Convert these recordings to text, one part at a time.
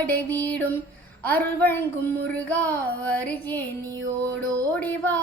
படை வீடும் அருள் வழங்கும் முருகா அருகே நீயோடோடிவா.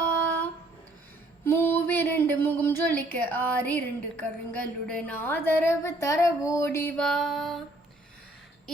மூவிரண்டு முகம் ஜொலிக்க ஆறிரண்டு கரங்களுடன் ஆதரவு தரவோடிவா.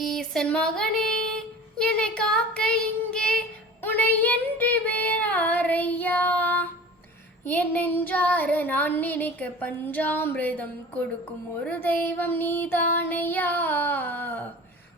ஈசன் மகனே என்னை காக்க இங்கே உனை என்று வேறாரையா. என் நெஞ்சார நான் நினைக்க பஞ்சாமிரதம் கொடுக்கும் ஒரு தெய்வம் நீதானையா.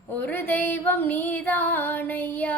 ஒரு தெய்வம் நீதானையா.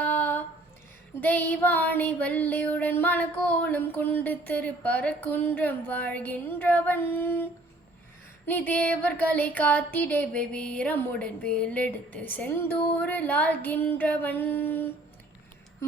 தெய்வானை வள்ளியுடன் மனக்கோலம் கொண்டு திருப்பரங்குன்றம் வாழ்கின்றவன். நீ தேவர்களை காத்திடவே வீரமுடன் வேலெடுத்து செந்தூரில் ஆள்கின்றவன்.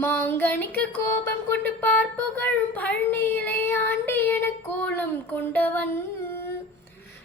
மாங்கனிக்கு கோபம் கொண்டு பார்ப்புகழும் பழனியிலே ஆண்டி என கோலம் கொண்டவன்.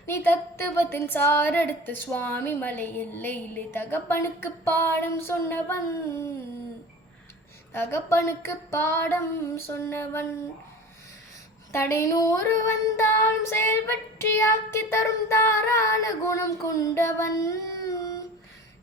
நீ தத்துவத்தின் சாரெடுத்து சுவாமி மலை எல்லையிலே தகப்பனுக்கு பாடம் சொன்னவன். தகப்பனுக்கு பாடம் சொன்னவன். தடை நூறு வந்தாலும் செயல் வெற்றியாக்கி தரும் தாராள குணம் கொண்டவன்.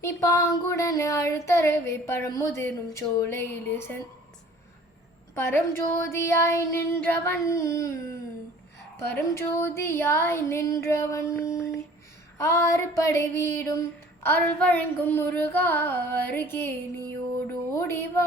நீ பாங்குடன் அழுத்தரவே பரமுதிரும் சோலையிலே பரஞ்சோதியாய் நின்றவன். பரஞ்சோதியாய் நின்றவன். ஆறு படை வீடும் அருள் வழங்கும் முருகா அருகே நீயோடோடிவா.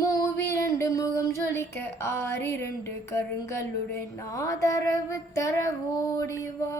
மூவிரண்டு முகம் ஜொலிக்க ஆறிரண்டு கருங்களுடன் ஆதரவு தரவோடிவா.